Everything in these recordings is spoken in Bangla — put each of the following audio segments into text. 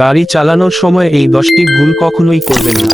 গাড়ি চালানোর সময় এই 10টি ভুল কখনোই করবেন না।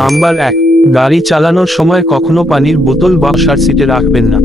নাম্বার 1, গাড়ি চালানোর সময় কখনো পানির বোতল বসার সিটে রাখবেন না।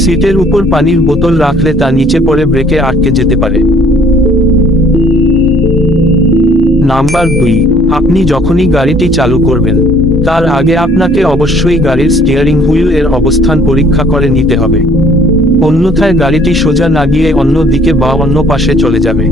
সিটের উপর পানির বোতল রাখলে তা নিচে পড়ে ব্রেকে আটকে যেতে পারে। নাম্বার 2, আপনি যখনই গাড়িটি চালু করবেন তার আগে আপনাকে অবশ্যই গাড়ির স্টিয়ারিং হুইল এর অবস্থান পরীক্ষা করে নিতে হবে, অন্যথায় গাড়িটি সোজা না গিয়ে অন্য দিকে বা অন্য পাশে চলে যাবে।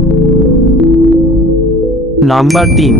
নাম্বার 3,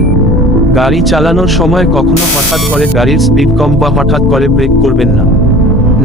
গাড়ি চালানোর সময় কখনো হঠাৎ করে গাড়ির স্পিড কম বা হঠাৎ করে ব্রেক করবেন না,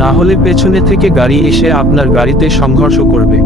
না হলে পেছনে থেকে গাড়ি এসে আপনার গাড়িতে সংঘর্ষ করবে।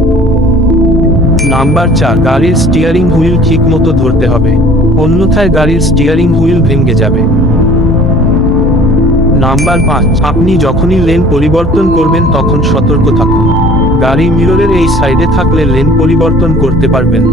নাম্বার 4, গাড়ির স্টিয়ারিং হুইল ঠিক মতো ধরতে হবে, অন্যথায় গাড়ির স্টিয়ারিং হুইল ভেঙে যাবে। নাম্বার 5, আপনি যখনই লেন পরিবর্তন করবেন তখন সতর্ক থাকুন। গাড়ি মিররের এই সাইডে থাকলে লেন পরিবর্তন করতে পারবেন,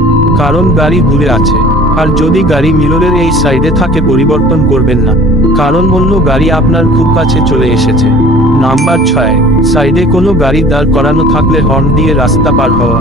কারণ গাড়ি ঘুরে আছে। আর যদি গাড়ি মিররের এই সাইডে থাকে পরিবর্তন করবেন না, কারণ অন্য গাড়ি আপনার খুব কাছে চলে এসেছে। নাম্বার 6, সাইডে কোনো গাড়ি দাঁড় করানো থাকলে হর্ন দিয়ে রাস্তা পার হওয়া,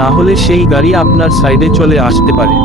না হলে সেই গাড়ি আপনার সাইডে চলে আসতে পারে।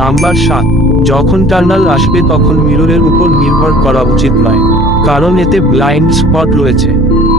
নাম্বার 7, যখন টার্নাল আসবে তখন মিররের উপর নির্ভর করা উচিত নয়, কারণ এতে ব্লাইন্ড স্পট রয়েছে,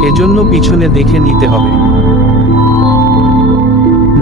এজন্য পিছনে দেখে নিতে হবে।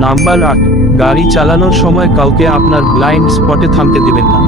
নাম্বার 8, গাড়ি চালানোর সময় কাউকে আপনার ব্লাইন্ড স্পটে থামতে দেবেন না,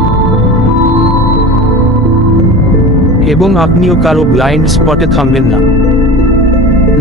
এবং আপনিও কারো ব্লাইন্ড স্পটে থামবেন না।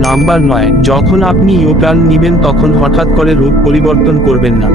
নাম্বার 9, যখন আপনি ইউ টার্ন নিবেন তখন হঠাৎ করে রুট পরিবর্তন করবেন না,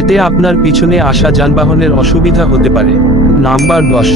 এতে আপনার পিছনে আসা যানবাহনের অসুবিধা হতে পারে। নাম্বার 10,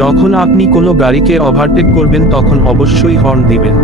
যখন আপনি কোনো গাড়িকে ওভারটেক করবেন তখন অবশ্যই হর্ন দিবেন।